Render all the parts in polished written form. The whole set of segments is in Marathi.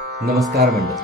नमस्कार मंडळ.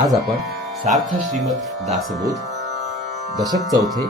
आज आपण सार्थ श्रीमद दासबोध दशक चौथे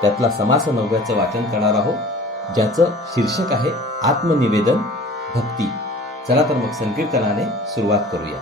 त्यातला समास नवव्याचं वाचन करणार आहोत, ज्याचं शीर्षक आहे आत्मनिवेदन भक्ती. चला तर मग संकीर्तनाने सुरुवात करूया.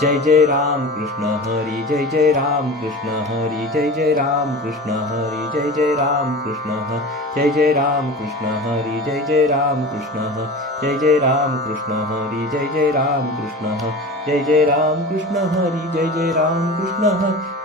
जय जय राम कृष्ण हरी, जय जय राम कृष्ण हरी, जय जय राम कृष्ण हरी, जय जय राम कृष्ण जय जय राम कृष्ण हरी, जय जय राम कृष्ण जय जय राम कृष्ण हरी, जय जय राम कृष्ण जय जय राम कृष्ण हरी, जय जय राम कृष्ण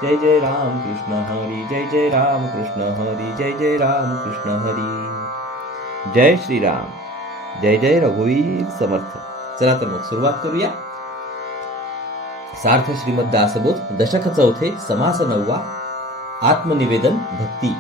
जय जय राम कृष्ण हरी, जय जय राम कृष्ण हरी, जय जय राम कृष्ण हरी. जय श्रीराम, जय जय रघुवीर समर्थ. चला तर मग सुरुवात करूया. सार्थ श्रीमद दासबोध दशक चौथे समास नववा आत्मनिवेदन भक्ती.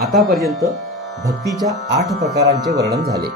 आतापर्यंत भक्तीच्या 8 प्रकारांचे वर्णन झाले.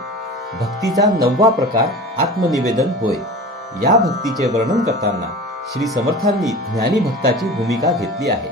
भक्तीचा 9वा प्रकार आत्मनिवेदन होय. या भक्तीचे वर्णन करताना श्री समर्थांनी ज्ञानी भक्ताची भूमिका घेतली आहे.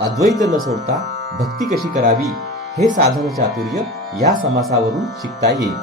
अद्वैत न सोडता भक्ती कशी करावी हे साधन चातुर्य या समासावरून शिकता येईल.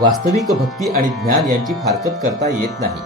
वास्तविक भक्ती आणि ज्ञान यांची फारकत करता येत नाही.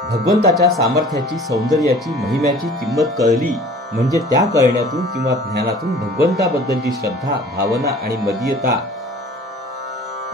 भगवंताच्या सामर्थ्याची, सौंदर्याची, महिम्याची किंमत कळली म्हणजे त्या कळण्यातून किंवा ज्ञानातून भगवंताबद्दलची श्रद्धा, भावना आणि मदीयता,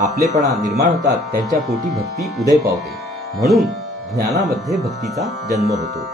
आपलेपणा निर्माण होतात. त्यांच्या पोटी भक्ती उदय पावते. म्हणून ज्ञानामध्ये भक्तीचा जन्म होतो.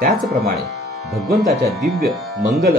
त्याचप्रमाणे भगवंताच्या दिव्य, मंगल,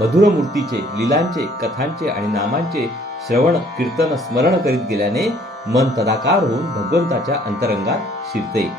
मधुर मूर्तीचे, लीलांचे, कथांचे आणि नामांचे श्रवण, कीर्तन, स्मरण करीत गेल्याने मन तदाकार होऊन भगवंताच्या अंतरंगात शिरते.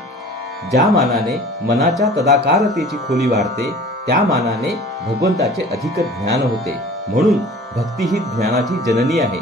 ज्या मानाने मनाच्या तदाकारतेची खोली वाढते, त्या मानाने भगवंताचे अधिक ज्ञान होते. म्हणून भक्ती ही ज्ञानाची जननी आहे.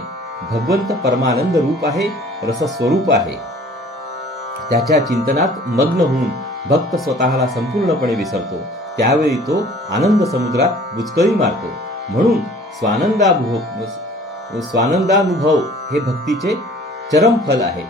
भगवंत परमानंद रूप आहे, रसस्वरूप आहे. त्याच्या चिंतनात मग्न होऊन भक्त स्वतःला संपूर्णपणे विसरतो. त्यावेळी तो आनंद समुद्रात बुचकळी मारतो. म्हणून स्वानंदानुभव हे भक्तीचे चरम फल आहे.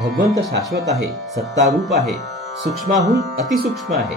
भगवंत शाश्वत आहे, सत्तारूप आहे, सूक्ष्माहून अतिसूक्ष्म आहे.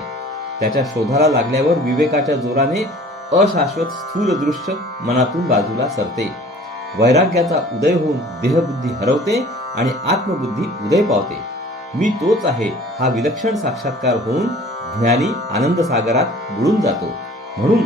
त्याच्या शोधाला लागल्यावर विवेकाच्या जोराने अशाश्वत स्थूल दृश्य मनातून बाजूला सरते. वैराग्याचा उदय होऊन देहबुद्धी हरवते आणि आत्मबुद्धी उदय पावते. मी तोच आहे हा विलक्षण साक्षात्कार होऊन ज्ञानी आनंद सागरात बुडून जातो. म्हणून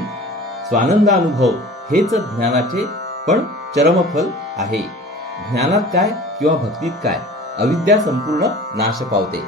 स्वानंदानुभव हेच ज्ञानाचे पण चरमफल आहे. ज्ञानात काय किंवा भक्तीत काय, अविद्या संपूर्ण नाश पावते.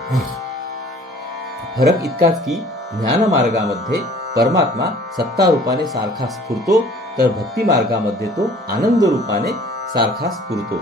फरक इतकाच की ज्ञान मार्गामध्ये परमात्मा सत्ता रूपाने सारखा स्फुरतो, तर भक्ती मार्गामध्ये तो आनंद रूपाने सारखा स्फुरतो.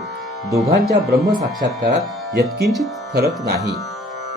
दोघांच्या ब्रह्म साक्षात्कारात यत्किंचित फरक नाही.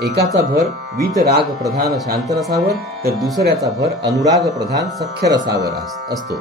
एकाचा भर वीतराग प्रधान शांतरसावर, तर दुसऱ्याचा भर अनुराग प्रधान सख्यरसावर असतो.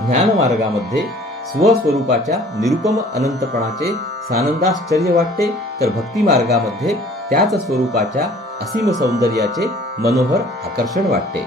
ज्ञान मार्गामध्ये स्वस्वरूपाच्या निरुपम अनंतपणाचे सानंदाश्चर्य वाटते, तर भक्ती मार्गामध्ये त्याच स्वरूपाच्या असीम सौंदर्याचे मनोहर आकर्षण वाटते.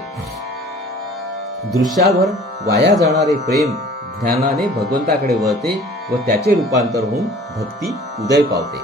दृश्यावर वाया जाणारे प्रेम ज्ञानाने भगवंताकडे वळते व त्याचे रूपांतर होऊन भक्ती उदय पावते.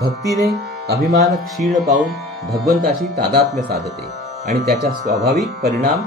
भक्तीने अभिमान क्षीण पावून भगवंताशी तादात्म्य साधते आणि त्याच्या स्वाभाविक परिणाम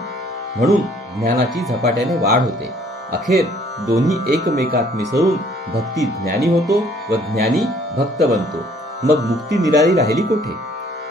म्हणून ज्ञानाची झपाट्याने वाढ होते. अखेर दोन्ही एकमेकात मिसळून भक्ती ज्ञानी होतो व ज्ञानी भक्त बनतो. मग मुक्ती निराळी राहिली कोठे?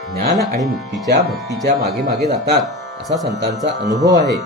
ज्ञान आणि मुक्तीच्या भक्तीच्या मागे मागे जातात असा संतांचा अनुभव आहे.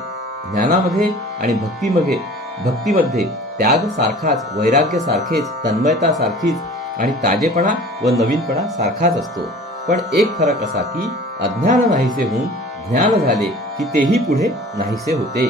ज्ञानामध्ये आणि भक्तीमध्ये त्याग सारखाच, वैराग्य सारखेच, तन्मयता सारखीच आणि ताजेपणा व नवीनपणा सारखाच असतो. पण एक फरक असा की अज्ञान नाहीसे होऊन ज्ञान झाले की तेही पुढे नाहीसे होते.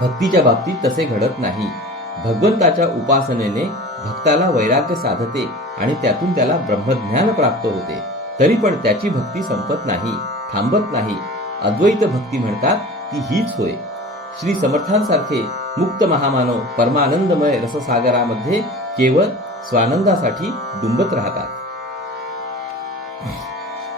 भक्तीच्या बाबतीत तसे घडत नाही. भगवंताच्या उपासनेने भक्ताला वैराग्य साधते आणि त्यातून त्याला ब्रह्मज्ञान प्राप्त होते. तरी पण त्याची भक्ती संपत नाही, थांबत नाही. अद्वैत भक्ती म्हणतात ती हीच होय. श्री समर्थांसारखे मुक्त महामानव परमानंदमय रससागरामध्ये केवळ स्वानंदासाठी डुंबत राहतात.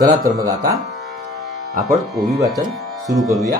चला तर मग आता आपण ओवी वाचन सुरू करूया.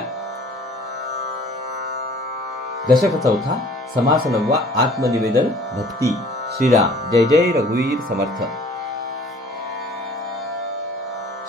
दशक चौथा समास नववा आत्मनिवेदन भक्ती. श्रीराम, जय जय रघुवीर समर्थ.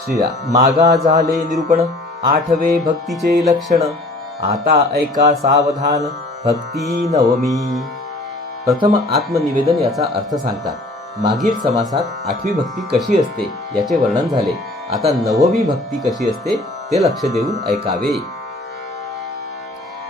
श्रीराम. मागा झाले निरूपण 8वे भक्तीचे लक्षण, आता ऐका सावधान भक्ती नवमी. प्रथम आत्मनिवेदन याचा अर्थ सांगतात. मागील समासात 8वी भक्ती कशी असते याचे वर्णन झाले. आता 9वी भक्ती कशी असते ते लक्ष देऊन ऐकावे.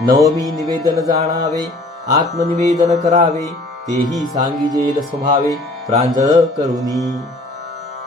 9वी निवेदन जाणावे, आत्मनिवेदन करावे, तेही सांगिजेल स्वभावे, प्रांजळ करुनी.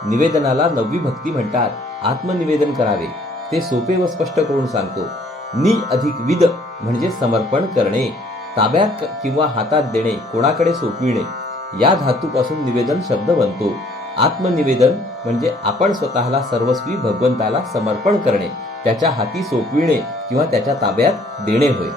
निवेदनाला 9वी भक्ती म्हणतात. आत्मनिवेदन करावे ते सोपे व स्पष्ट करून सांगतो. नि अधिक विद म्हणजे समर्पण करणे, ताब्यात किंवा हातात देणे, कोणाकडे सोपविणे. या धातूपासून निवेदन शब्द बनतो. आत्मनिवेदन म्हणजे आपण स्वतःला सर्वस्वी भगवंताला समर्पण करणे, त्याच्या हाती सोपविणे किंवा त्याच्या ताब्यात देणे होय.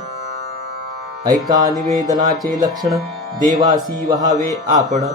ऐका निवेदनाचे लक्षण, देवासी वहावे आपण,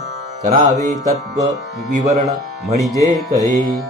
करावे तत्व विवरण म्हणजे कळे.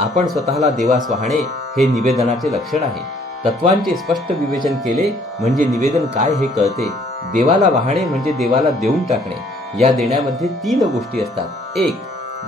आपण स्वतःला देवास वाहणे हे निवेदनाचे लक्षण आहे. तत्वांचे स्पष्ट विवेचन केले म्हणजे निवेदन काय हे कळते. देवाला वाहणे म्हणजे देवाला देऊन टाकणे. या देण्यामध्ये 3 गोष्टी असतात. 1.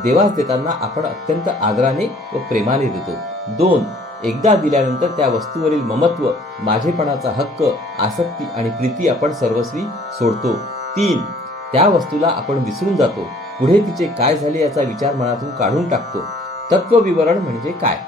देवास देताना आपण अत्यंत आदराने व प्रेमाने देतो. 2. एकदा दिल्यानंतर त्या वस्तूवरील ममत्व, माझेपणाचा हक्क, आसक्ती आणि प्रीती आपण सर्वस्वी सोडतो. 3. त्या वस्तूला आपण विसरून जातो. पुढे तिचे काय झाले याचा विचार मनातून काढून टाकतो. तत्वविवरण म्हणजे काय?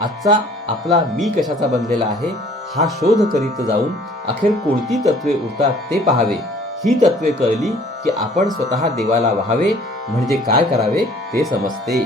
आजचा आपला मी कशाचा बनलेला आहे हा शोध करीत जाऊन अखेर कोणती तत्वे उरतात ते पाहावे. ही तत्वे कळली की आपण स्वतः देवाला व्हावे म्हणजे काय करावे ते समजते.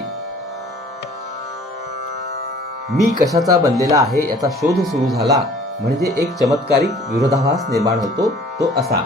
मी कशाचा बनलेला आहे याचा शोध सुरू झाला म्हणजे एक चमत्कारिक विरोधाभास निर्माण होतो. तो असा: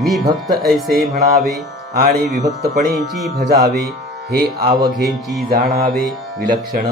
मी भक्त ऐसे म्हणावे आणि विभक्तपणेची भजावे, हे आवघेंची जाणावे विलक्षण.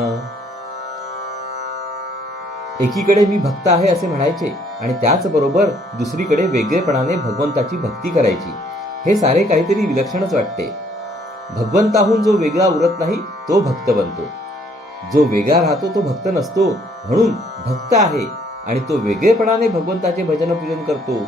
एकीकडे मी भक्त आहे असे म्हणायचे आणि त्याचबरोबर दुसरीकडे वेगळेपणाने भगवंताची भक्ती करायची. हे सारे काहीतरी विलक्षणच वाटते. भगवंताहून जो वेगळा उरत नाही तो भक्त बनतो. जो वेगळा राहतो तो भक्त नसतो. म्हणून भक्त आहे आणि तो वेगळेपणाने भगवंताचे भजन पूजन करतो.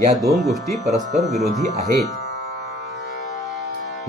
या 2 गोष्टी परस्पर विरोधी आहेत.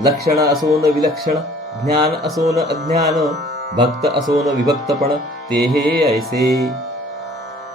लक्षण असोन विलक्षण, ज्ञान असोन अज्ञान, भक्त असोन विभक्तपण, ते हे ऐसे.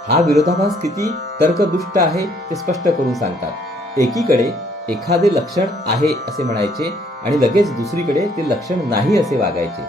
हा विरोधाभास किती तर्कदुष्ट आहे ते स्पष्ट करून सांगतात. एकीकडे एखादे लक्षण आहे असे म्हणायचे आणि लगेच दुसरीकडे ते लक्षण नाही असे वागायचे,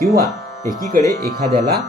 किंवा एकीकडे एखाद्याला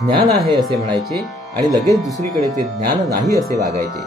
ज्ञान आहे असे म्हणायचे आणि लगेच दुसरीकडे ते ज्ञान नाही असे वागायचे.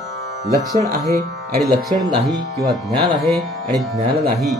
लक्षण आहे आणि लक्षण नाही किंवा ज्ञान आहे आणि ज्ञान नाही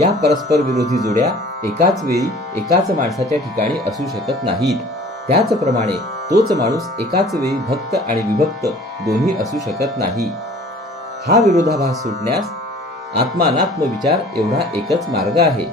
या परस्पर विरोधी जोड्या एकाच वेळी एकाच माणसाच्या ठिकाणी असू शकत नाहीत. त्याचप्रमाणे तोच माणूस एकाच वेळी भक्त आणि विभक्त दोन्ही असू शकत नाही. हा विरोधाभास सुटण्यास आत्मानात्म विचार एवढा एकच मार्ग आहे.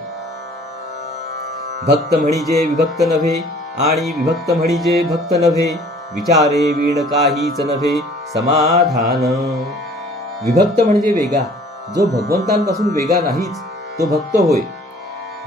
भक्त म्हणजे विभक्त नव्हे आणि विभक्त म्हणजे भक्त नव्हे, विचारे वीण काहीच नव्हे समाधान. विभक्त म्हणजे वेगळा. जो भगवंतांपासून वेगळा नाहीच तो भक्त होय.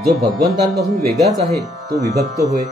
जो भगवंतांपासून वेगळाच आहे तो विभक्त होय.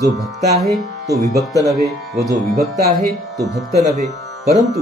जो भक्त आहे तो विभक्त नव्हे व जो विभक्त आहे तो भक्त नव्हे. परंतु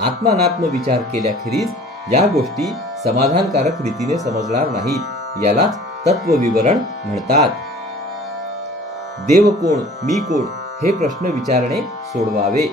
आत्मानात्म विचार केल्याखेरीज या गोष्टी समाधानकारक रीतीने समजणार नाहीत. यालाच तत्वविवरण म्हणतात. देव कोण, मी कोण हे प्रश्न विचाराने सोडवावे.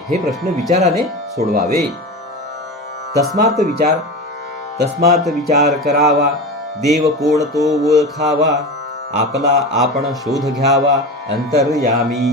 तस्मात विचार करावा, देव कोण तो ओळखावा, आपला आपण शोध घ्यावा अंतर्यामी.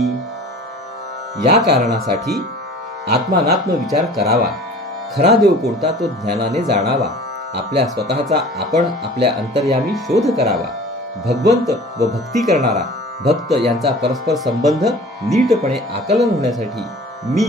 या कारणासाठी आत्मानात्म विचार करावा. खरा देव कोणता तो ज्ञानाने जाणावा. आपल्या स्वतःचा आपण आपल्या अंतर्यामी शोध करावा. भगवंत व भक्ती करणारा भक्त यांचा परस्पर संबंध नीटपणे आकलन होण्यासाठी मी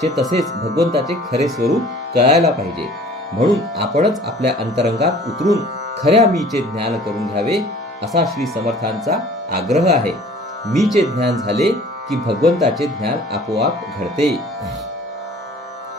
चे तसेच भगवंताचे खरे स्वरूप कळायला पाहिजे. म्हणून आपणच आपल्या अंतरंगात उतरून खऱ्या मीचे ज्ञान करून घ्यावे असा श्री समर्थांचा आग्रह आहे. मीचे ज्ञान झाले की भगवंताचे ज्ञान आपोआप घडते.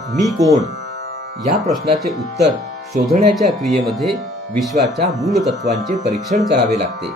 मी कोण या प्रश्नाचे उत्तर शोधण्याच्या क्रियेमध्ये विश्वाच्या मूल तत्वांचे परीक्षण करावे लागते.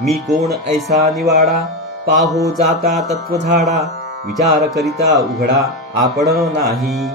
मी कोण ऐसा निवाडा, पाहो जाता तत्व झाडा, विचार करिता उघडा आपण नाही.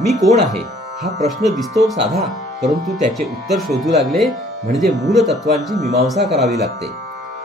मी कोण आहे हा प्रश्न दिसतो साधा, परंतु त्याचे उत्तर शोधू लागले म्हणजे मूल तत्वांची मीमांसा करावी लागते.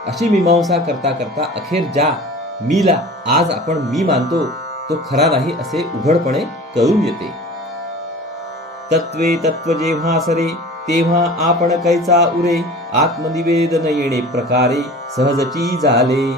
अशी मीमांसा करता करता अखेर ज्या मीला आज आपण मी मानतो तो खरा नाही असे उघडपणे कळून येते. तत्वे तत्व जेव्हा सरे, तेव्हा आपण कैचा उरे, आत्मनिवेदन येणे प्रकारे सहजची झाले.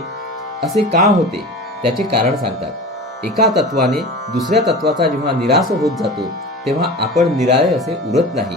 असे का होते त्याचे कारण सांगतात. एका तत्वाने दुसऱ्या तत्वाचा जेव्हा निराश होत जातो तेव्हा आपण निराळे असे उरत नाही.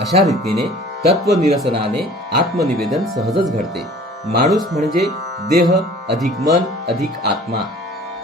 अशा रीतीने तत्व निरसनाने आत्मनिवेदन सहजच घडते. माणूस म्हणजे देह अधिक मन अधिक आत्मा.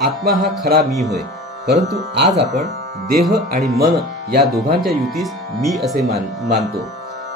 आत्मा हा खरा मी होय, परंतु आज आपण देह आणि मन या दोघांच्या युतीस मी असे मानतो.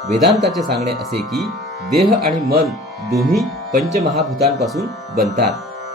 वेदांताचे सांगणे असे की देह आणि मन दोन्ही पंचमहाभूतांपासून बनतात.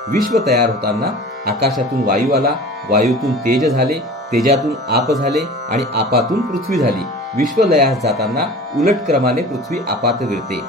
विश्व तयार होताना आकाशातून वायू आला, वायूतून तेज झाले, तेजातून आप झाले आणि आपातून पृथ्वी झाली. विश्वलयास जाताना उलट क्रमाने पृथ्वी आपात विरते,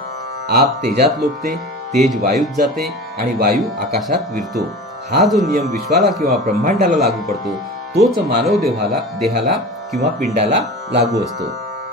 आप तेजात लोकते, तेज वायूत जाते आणि वायू आकाशात विरतो. हा जो नियम विश्वाला किंवा ब्रह्मांडाला लागू पडतो तोच मानव देहाला किंवा पिंडाला लागू असतो.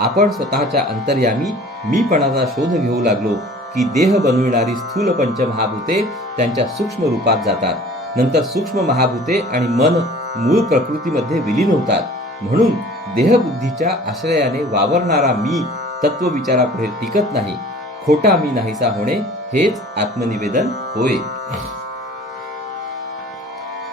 आपण स्वतःच्या अंतर्यामी मीपणाचा शोध घेऊ लागलो की देह बनविणारी स्थूल पंचमहाभूते त्यांच्या सूक्ष्म रूपात जातात. नंतर सूक्ष्म महाभूते आणि मन मूळ प्रकृतीमध्ये विलीन होतात. म्हणून देहबुद्धीच्या आश्रयाने वावरणारा मी तत्वविचारापुढे टिकत नाही. खोटा मी नाहीसा होणे हेच आत्मनिवेदन होय.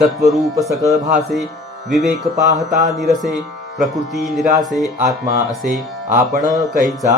तत्वरूप सकळ भासे, विवेक पाहता निरसे, प्रकृती निरासे, आत्मा असे आपण कैचा.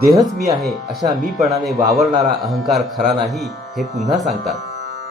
देहच मी आहे अशा मीपणाने वावरणारा अहंकार खरा नाही हे पुन्हा सांगतात.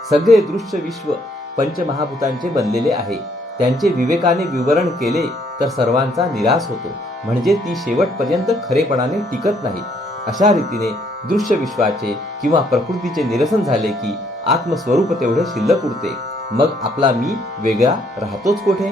सगळे दृश्य विश्व पंचमहाभूतांचे बनलेले आहे. त्यांचे विवेकाने विवरण केले तर सर्वांचा निराश होतो, म्हणजे ती शेवटपर्यंत खरेपणाने टिकत नाही. अशा रीतीने दृश्य विश्वाचे किंवा प्रकृतीचे निरसन झाले की आत्मस्वरूप तेवढे शिल्लक उरते. मग आपला मी वेगळा राहतोच कोठे.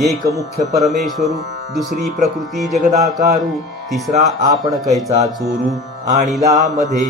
एक मुख्य परमेश्वरू, दुसरी प्रकृती जगदाकारू, तिसरा आपण कैचा चोरू आणिला मध्ये.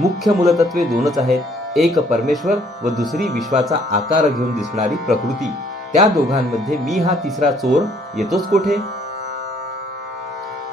मुख्य मूलतत्वे दोनच आहेत, एक परमेश्वर व दुसरी विश्वाचा आकार घेऊन दिसणारी प्रकृती. त्या दोघांमध्ये मी हा तिसरा चोर येतोच कोठे.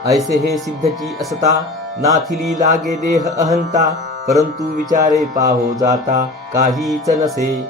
ऐसे हे सिद्धची असता, नाथिली लागे देह अहंता, परंतु विचारे पाहो जाता काहीच नसे.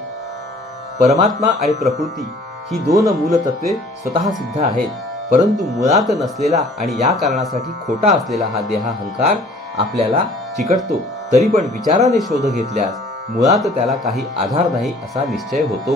परमात्मा आणि प्रकृती ही दोन मूलतत्वे स्वतः सिद्ध आहेत, परंतु मुळात नसलेला आणि या कारणासाठी खोटा असलेला हा देहाहंकार आपल्याला चिकटतो. तरी पण विचाराने शोध घेतल्यास मुळात त्याला काही आधार नाही असा निश्चय होतो.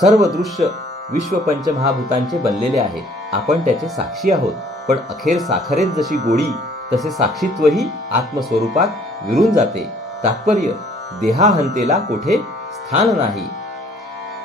सर्व दृश्य विश्व पंचमहाभूतांचे बनलेले आहे. आपण त्याचे साक्षी आहोत, पण अखेर साखरेत जशी गोडी तसे साक्षीत्वही आत्मस्वरूपात विरून जाते. तात्पर्य, देहाहंतेला कोठे स्थान नाही.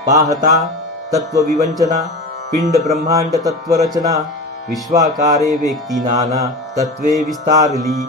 पाहता तत्वविवंचना, पिंड ब्रह्मांड तत्वरचना, विश्वाकारे व्यक्ती नाना तत्वे विस्तारली.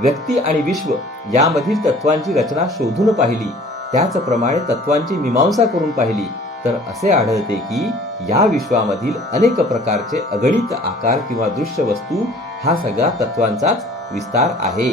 व्यक्ती आणि विश्व यामधील तत्वांची रचना शोधून पाहिली, त्याचप्रमाणे तत्वांची मीमांसा करून पाहिली तर असे आढळते की या विश्वामधील अनेक प्रकारचे अगणित आकार किंवा दृश्य वस्तू हा सगळा तत्वांचाच विस्तार आहे.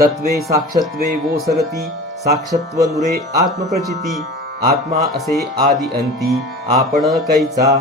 तत्वे साक्षत्वे वोसरती, साक्षत्व नुरे आत्मप्रचिती, आत्मा असे आदि अंती आपण कैचा.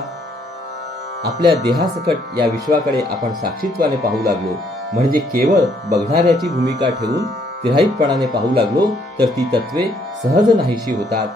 आपल्या देहासकट या विश्वाकडे आपण साक्षीत्वाने पाहू लागलो, म्हणजे केवळ बघणाऱ्याची भूमिका ठेवून तिराहितपणाने पाहू लागलो तर ती तत्वे सहज नाहीशी होतात.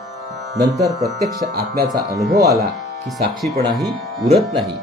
नंतर प्रत्यक्ष आत्म्याचा अनुभव आला की साक्षीपणाही उरत नाही.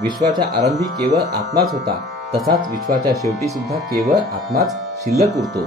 विश्वाच्या आरंभी केवळ आत्माच होता, तसाच विश्वाच्या शेवटी सुद्धा केवळ आत्माच शिल्लक उरतो.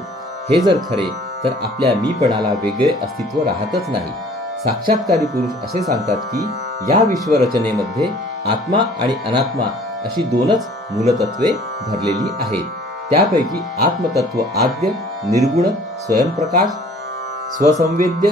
हे जर खरे तर आपल्या मीपणाला वेगळे अस्तित्व राहतच नाही. साक्षात्कारी पुरुष असे सांगतात की या विश्वरचनेमध्ये आत्मा आणि अनात्मा अशी दोनच मूलतत्वे भरलेली आहेत. त्यापैकी आत्मतत्व आद्य, निर्गुण, स्वयंप्रकाश, स्वसंवेद्य,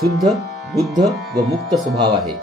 शुद्ध, बुद्ध व मुक्त स्वभाव आहे.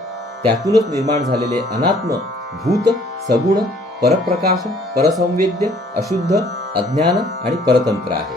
त्यातूनच निर्माण झालेले अनात्म भूत, सगुण, परप्रकाश, परसंवेद्य, अशुद्ध, अज्ञान आणि परतंत्र आहे.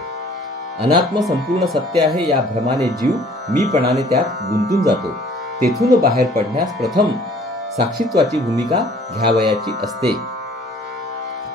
अनात्म संपूर्ण सत्य आहे या भ्रमाने जीव मीपणाने त्यात गुंतून जातो. तेथून बाहेर पडण्यास प्रथम साक्षीत्वाची भूमिका घ्यावयाची असते.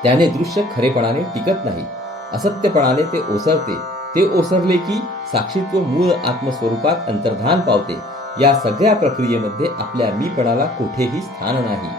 त्याने दृश्य खरेपणाने टिकत नाही, असत्यपणाने ते ओसरते. ते ओसरले की साक्षीत्व मूळ आत्मस्वरूपात अंतर्धान पावते. या सगळ्या प्रक्रियेमध्ये आपल्या मीपणाला कोठेही स्थान नाही.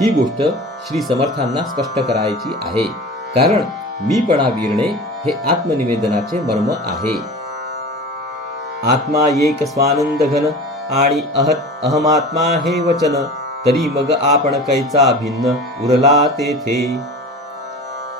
ही गोष्ट श्री समर्थांना स्पष्ट करायची आहे, कारण मीपणा विरणे हे आत्मनिवेदनाचे मर्म आहे. आत्मा एक स्वानंद घन, आणि अहमात्मा हे वचन, तरी मग आपण कैचा भिन्न उरला तेथे.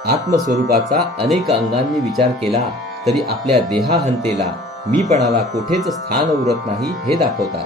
आत्मस्वरूपाचा अनेक अंगांनी विचार केला तरी आपल्या देहाहंतेला मीपणाला कोठेच स्थान उरत नाही हे दाखवतात.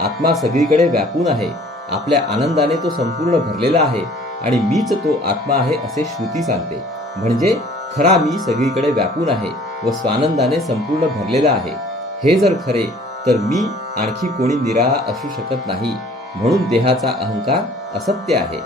आत्मा सगळीकडे व्यापून आहे. आपल्या आनंदाने तो संपूर्ण भरलेला आहे आणि मीच तो आत्मा आहे असे श्रुती सांगते. म्हणजे खरा मी सगळीकडे व्यापून आहे व स्वानंदाने संपूर्ण भरलेला आहे. हे जर खरे तर मी आणखी कोणी निराळा असू शकत नाही. म्हणून देहाचा अहंकार असत्य आहे.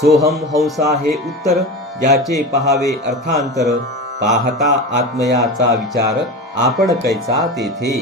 सोहम हंसा हे उत्तर, याचे पहावे अर्थांतर. पाहता आत्मयाचा विचार, आपण कैचा तेथे.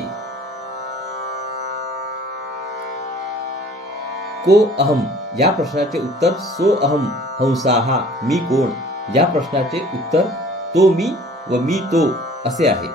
को अहम या प्रश्नाचे उत्तर सो अहम हंसाहा मी कोण या प्रश्नाचे उत्तर तो मी व मी तो असे आहे.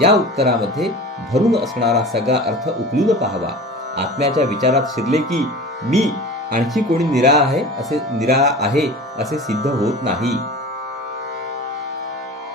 या उत्तरामध्ये भरून असणारा सगळा अर्थ उकलून पाहावा. आत्म्याच्या विचारात शिरले की मी आणखी कोणी निराळा आहे असे सिद्ध होत नाही.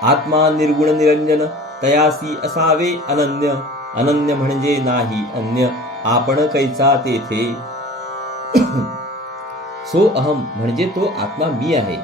आत्मा निर्गुण निरंजन, तयासी असावे अनन्य. अनन्य म्हणजे नाही अन्य, आपण कैचा तेथे. सो अहम म्हणजे तो आत्मा मी आहे.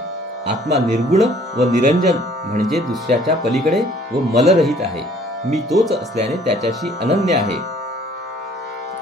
आत्मा निर्गुण व निरंजन म्हणजे दुसऱ्याच्या पलीकडे व मलरहित आहे. मी तोच असल्याने त्याच्याशी अनन्य आहे.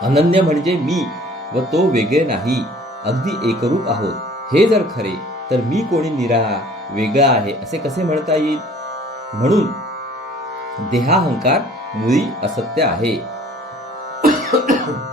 अनन्य म्हणजे मी व तो वेगळे नाही, अगदी एकरूप आहोत. हे जर खरे तर मी कोणी निराळा वेगळा आहे असे कसे म्हणता येईल. म्हणून देहाहंकार मुळी असत्य आहे.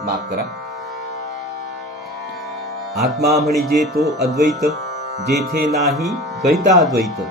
माफ करा. आत्मा म्हणजे तो अद्वैत, जेथे नाही द्वैताद्वैत,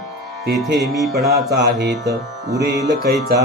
तेथे मीपणाचा हेत उरेल कैचा.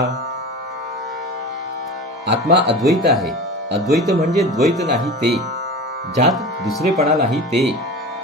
आत्मा अद्वैत आहे. अद्वैत म्हणजे द्वैत नाही ते, ज्यात दुसरेपणा नाही ते.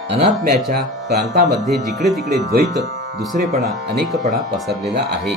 अनात्म्याच्या प्रांतामध्ये जिकडे तिकडे द्वैत, दुसरेपणा, अनेकपणा पसरलेला आहे.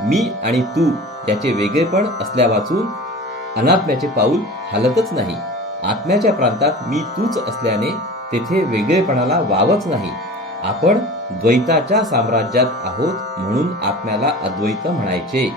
मी आणि तू याचे वेगळेपण असल्यावाचून अनात्म्याचे पाऊल हालतच नाही. आत्म्याच्या प्रांतात मी तूच असल्याने तेथे वेगळेपणाला वावच नाही. आपण द्वैताच्या साम्राज्यात आहोत म्हणून आत्म्याला अद्वैत म्हणायचे,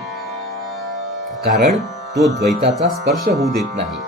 कारण तो द्वैताचा स्पर्श होऊ देत नाही.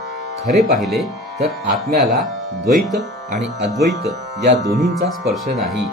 खरे पाहिले तर आत्म्याला द्वैत आणि अद्वैत या दोन्हींचा स्पर्श नाही.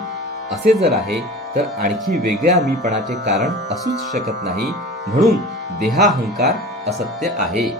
असे जर आहे तर आणखी वेगळ्या मीपणाचे कारण असूच शकत नाही. म्हणून देहाहंकार असत्य आहे.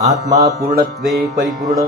आत्मा पूर्णत्वे परिपूर्ण,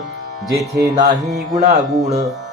जेथे नाही गुणागुण,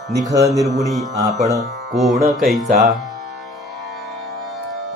निख निर्गुणी आपण कोण कैचा.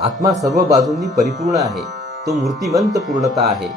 आत्मा सर्व बाजूंनी परिपूर्ण आहे. तो मूर्तिमंत पूर्णता आहे.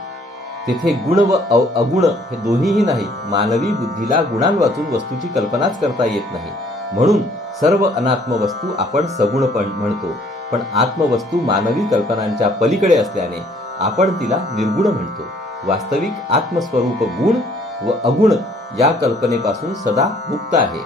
तेथे गुण व अगुण हे दोन्हीही नाही. मानवी बुद्धीला गुणांवाचून वस्तूची कल्पनाच करता येत नाही. म्हणून सर्व अनात्म वस्तू आपण सगुण म्हणतो. पण आत्मवस्तू मानवी कल्पनांच्या पलीकडे असल्याने आपण तिला निर्गुण म्हणतो. वास्तविक आत्मस्वरूप गुण व अगुण या कल्पनेपासून सदा मुक्त आहे.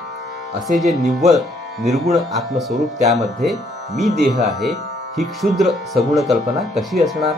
असे जे निव्वळ निर्गुण आत्मस्वरूप, त्यामध्ये मी देह आहे ही क्षुद्र सगुण कल्पना कशी असणार.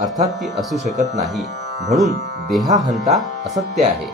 अर्थात ती असू शकत नाही. म्हणून देहाहंता असत्य आहे.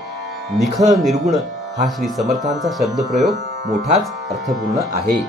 निख निर्गुण हा श्री समर्थांचा शब्दप्रयोग मोठाच अर्थपूर्ण आहे.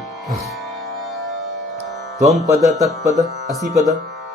त्वम पद तत्पद असी पद,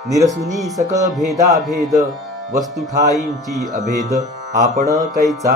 निरसुनी सकळ भेदा भेद, वस्तू ठाईंची अभेद आपण कैचा.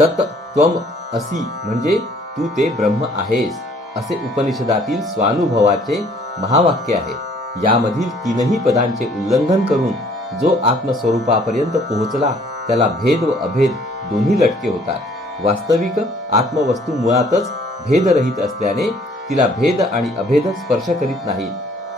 तत् त्वम असी म्हणजे तू ते ब्रह्म आहेस असे उपनिषदातील स्वानुभवाचे महावाक्य आहे. यामधील तीनही पदांचे उल्लंघन करून जो आत्मस्वरूपापर्यंत पोहोचला त्याला भेद व अभेद दोन्ही लटके होतात. वास्तविक आत्मवस्तू मुळातच भेदरहित असल्याने तिला भेद आणि अभेद स्पर्श करीत नाही.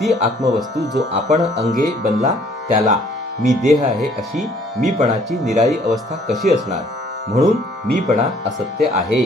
ती आत्मवस्तू जो आपण अंगे बनला त्याला मी देह आहे अशी मीपणाची निराळी अवस्था कशी असणार. म्हणून मीपणा असत्य आहे.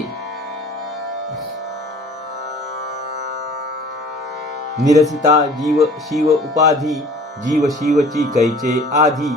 निरसिता जीव शिव उपाधी, जीव शिवची कैचे आधी,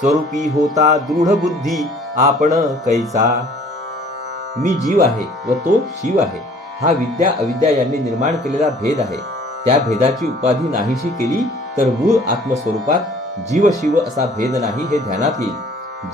स्वरूपी होता दृढ बुद्धी आपण कैचा. मी जीव आहे व तो शिव आहे. हा विद्या अविद्या यांनी निर्माण केलेला भेद आहे. त्या भेदाची उपाधी नाहीशी केली तर मूळ आत्मस्वरूपात जीव शिव असा भेद नाही हे ध्यानात येईल.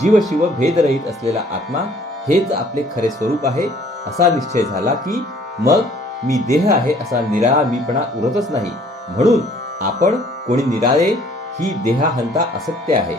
जीव शिव भेदरहित असलेला आत्मा हेच आपले खरे स्वरूप आहे असा निश्चय झाला की मग मी देह आहे असा निराळा मीपणा उरतच नाही. म्हणून आपण कोणी निराळे ही देहाहंता असत्य आहे.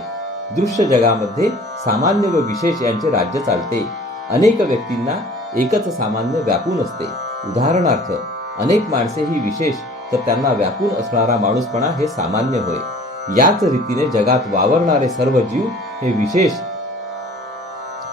दृश्य जगामध्ये सामान्य व विशेष यांचे राज्य चालते. अनेक व्यक्तींना एकच सामान्य व्यापून असते. उदाहरणार्थ अनेक माणसे ही विशेष तर त्यांना व्यापून असणारा माणूसपणा हे सामान्य होय. याच रीतीने जगात वावरणारे सर्व जीव हे विशेष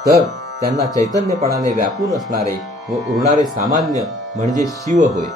तर त्यांना चैतन्यपणाने व्यापून असणारे व उरणारे सामान्य म्हणजे शिव होय.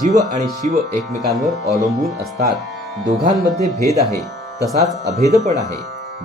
जीव आणि शिव एकमेकांवर अवलंबून असतात. दोघांमध्ये भेद आहे तसाच अभेद पण आहे.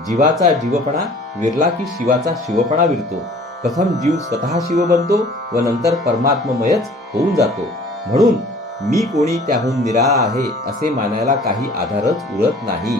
जीवाचा जीवपणा विरला की शिवाचा शिवपणा विरतो. प्रथम जीव स्वतः शिव बनतो व नंतर परमात्ममयच होऊन जातो. म्हणून मी कोणी त्याहून निराळा आहे असे मानायला काही आधारच उरत नाही.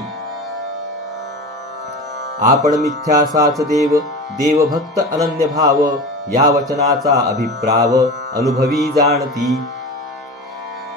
आपण मिथ्यासाच देव देव भक्त अनन्य भाव या वचनाचा अभिप्राव अनुभवी जाणती.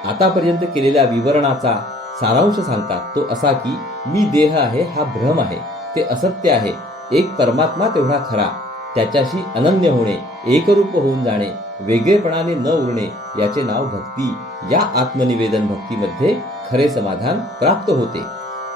आतापर्यंत केलेल्या विवरणाचा सारांश सांगतात तो असा की मी देह आहे हा भ्रम आहे, ते असत्य आहे. एक परमात्मा तेवढा खरा, त्याच्याशी अनन्य होणे, एकरूप होऊन जाणे, वेगळेपणाने न उरणे याचे नाव भक्ती. या आत्मनिवेदन भक्तीमध्ये खरे समाधान प्राप्त होते.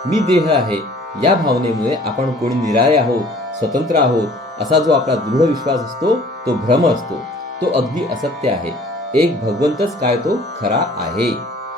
मी देह आहे या भावनेमुळे आपण कोणी निराळे आहोत, स्वतंत्र आहोत असा जो आपला दृढ विश्वास असतो तो भ्रम असतो. तो अगदी असत्य आहे. एक भगवंतच काय तो खरा आहे.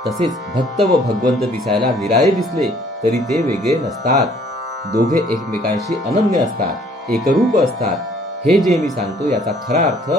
तसेच भक्त व भगवंत दिसायला निराळे दिसले तरी ते वेगळे नसतात. दोघे एकमेकांशी अनन्य असतात, एकरूप असतात. हे जे मी सांगतो याचा खरा अर्थ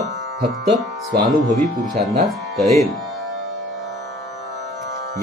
फक्त स्वानुभवी पुरुषांनाच कळेल.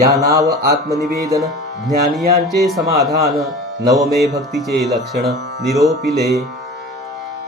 या नाव आत्मनिवेदन ज्ञानियांचे समाधान नवमे भक्तीचे लक्षण निरोपिले.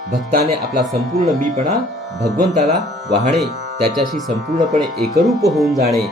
भक्ताने आपला संपूर्ण मीपणा भगवंताला वाहणे, त्याच्याशी संपूर्णपणे एकरूप होऊन जाणे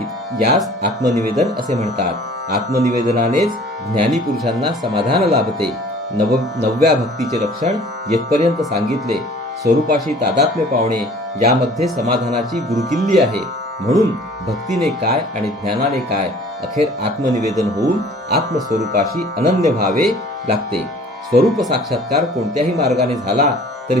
यास आत्मनिवेदन असे म्हणतात. आत्मनिवेदनानेच ज्ञानी पुरुषांना समाधान लाभते. नवव्या भक्तीचे लक्षण येथपर्यंत सांगितले. स्वरूपाशी तादात्म्य पावणे यामध्ये समाधानाची गुरुकिल्ली आहे. म्हणून भक्तीने काय आणि ज्ञानाने काय अखेर आत्मनिवेदन होऊन आत्मस्वरूपाशी अनन्य व्हावे लागते. स्वरूप साक्षात्कार कोणत्याही मार्गाने झाला तरी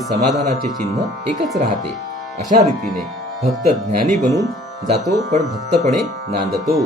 समाधानाचे चिन्ह एकच राहते. अशा रीतीने भक्त ज्ञानी बनून जातो पण भक्तपणे नांदतो.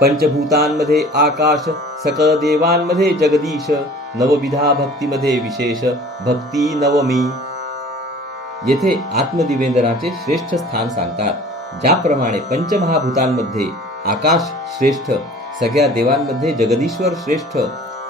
पंचभूतांमध्ये आकाश, सकळ देवांमध्ये जगदीश, नवविधा भक्तीमध्ये विशेष भक्ती नवमी. येथे आत्मनिवेदनाचे श्रेष्ठ स्थान सांगतात. ज्याप्रमाणे पंचमहाभूतांमध्ये आकाश श्रेष्ठ, सगळ्या देवांमध्ये जगदीश्वर श्रेष्ठ,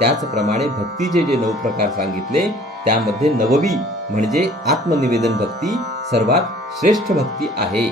त्याचप्रमाणे भक्तीचे जे 9 प्रकार सांगितले त्यामध्ये नववी म्हणजे आत्मनिवेदन भक्ती सर्वात श्रेष्ठ भक्ती आहे.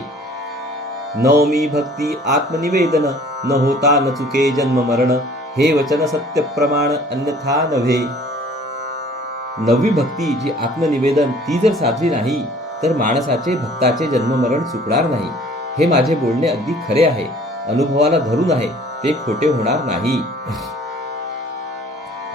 नवमी भक्ती आत्मनिवेदन, न होता न चुके जन्म मरण, हे वचन सत्य प्रमाण अन्यथा नव्हे. नववी भक्ती जी आत्मनिवेदन ती जर साधली नाही तर माणसाचे भक्ताचे जन्ममरण चुकणार नाही. हे माझे बोलणे अगदी खरे आहे, अनुभवाला धरून आहे, ते खोटे होणार नाही.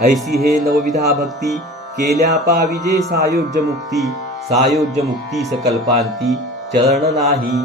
ऐसी हे नवविधा भक्ती केल्या पाविजे सायोज्य मुक्ती, सायोज्य मुक्ती सकल्पांती चरण नाही.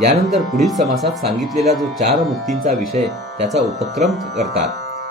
यानंतर पुढील समासात सांगितलेला जो 4 मुक्तींचा विषय त्याचा उपक्रम करतात.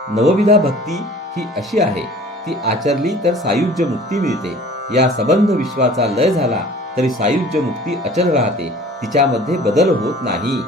नवविधा भक्ती ही अशी आहे, ती आचरली तर सायुज्य मुक्ती मिळते. या संबंध विश्वाचा लय झाला तरी सायुज्य मुक्ती अचल राहते, तिच्यामध्ये बदल होत नाही.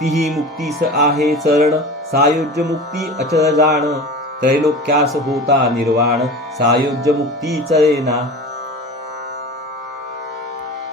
तीही मुक्तीस आहे चरण, सायुज्य मुक्ती अचल जाण, त्रैलोक्यास होता निर्वाण, सायुज्य मुक्ती चलेना.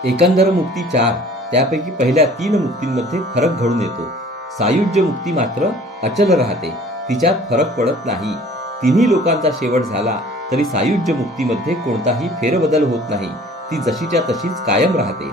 एकंदर मुक्ती 4, त्यापैकी पहिल्या 3 मुक्तींमध्ये फरक घडून येतो. सायुज्य मुक्ती मात्र अचल राहते, तिच्यात फरक पडत नाही. तिन्ही लोकांचा शेवट झाला तरी सायुज्य मुक्तीमध्ये कोणताही फेरबदल होत नाही, ती जशीच्या तशीच कायम राहते.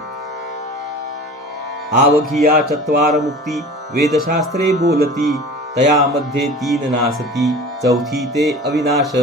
आवघिया 4 मुक्ती वेदशास्त्रे बोलती, तयामध्ये 3 नासती, चौथी ते अविनाश.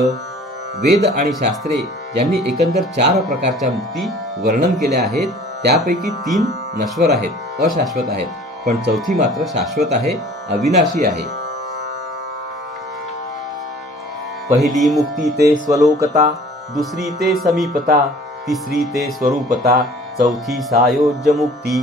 वेद आणि शास्त्रे यांनी एकंदर 4 प्रकारच्या मुक्ती वर्णन केल्या आहेत. त्यापैकी 3 नश्वर आहेत, अशाश्वत आहेत, पण चौथी मात्र शाश्वत आहे, अविनाशी आहे. पहिली मुक्ती ते स्वलोकता, दुसरी ते समीपता, तिसरी ते स्वरूपता, चौथी सायोज्य मुक्ती.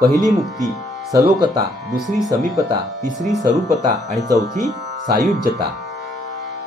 पहिली मुक्ती सलोकता, दुसरी समीपता, तिसरी स्वरूपता आणि चौथी सायुज्यता.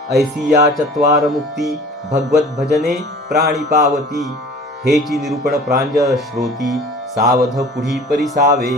ऐसी या चत्वार मुक्ती भगवत भजने प्राणी पावती, हेची निरूपण प्रांजळ श्रोती सावध पुढी परिसावे.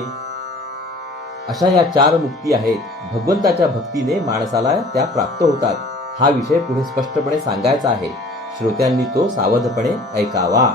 अशा या 4 मुक्ती आहेत. भगवंताच्या भक्तीने माणसाला त्या प्राप्त होतात. हा विषय पुढे स्पष्टपणे सांगायचा आहे. श्रोत्यांनी तो सावधपणे ऐकावा.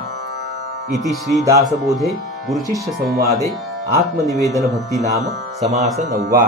इति श्री दासबोधे गुरुशिष्य संवादे आत्मनिवेदन भक्ती नाम समास 9.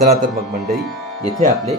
चला तर मग मंडळी, येथे आपले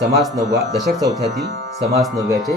समास 9 दशक 4 समास 9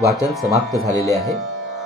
वाचन समाप्त झालेले आहे.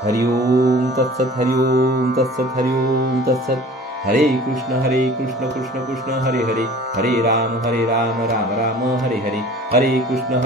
हरिओम तत्सत, हरिओम तत्सत, हरिओम तत्सत. हरे कृष्ण कृष्ण कृष्ण हरे हरे, हरे राम राम राम हरे हरे, हरे कृष्ण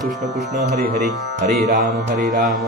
कृष्ण कृष्ण हरे हरे, हरे राम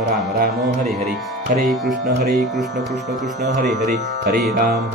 राम राम हरे हरे, हरे कृष्ण कृष्ण कृष्ण हरे हरे, हरे राम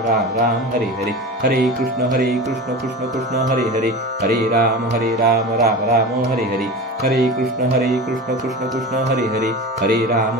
राम राम हरे हरे, हरे कृष्ण कृष्ण कृष्ण हरे हरे, हरे राम राम राम हरे हरे, हरे कृष्ण कृष्ण कृष्ण हरे हरे, हरे राम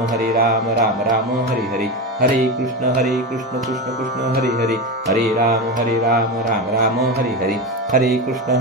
राम राम हरे हरे, हरे कृष्ण कृष्ण कृष्ण हरे हरे, हरे राम राम हरे हरे, हरे कृष्ण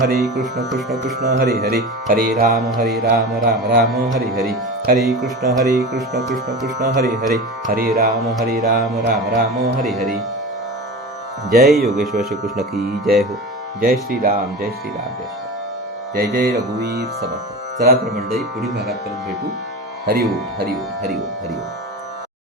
कृष्ण कृष्ण हरे हरे, हरे राम राम हरे हरे, हरे कृष्ण कृष्ण कृष्ण हरे हरे, हरे राम राम हरे हरे. जय योगेश्वर श्री कृष्ण की जय हो. जय श्रीराम, जय श्रीराम, जय श्रीराम. जय जय रघुवीर समर्थ. चला तर मंडळी, पुढील भागात परत भेटू. हरिओम हरिओम हरिओम हरिओम.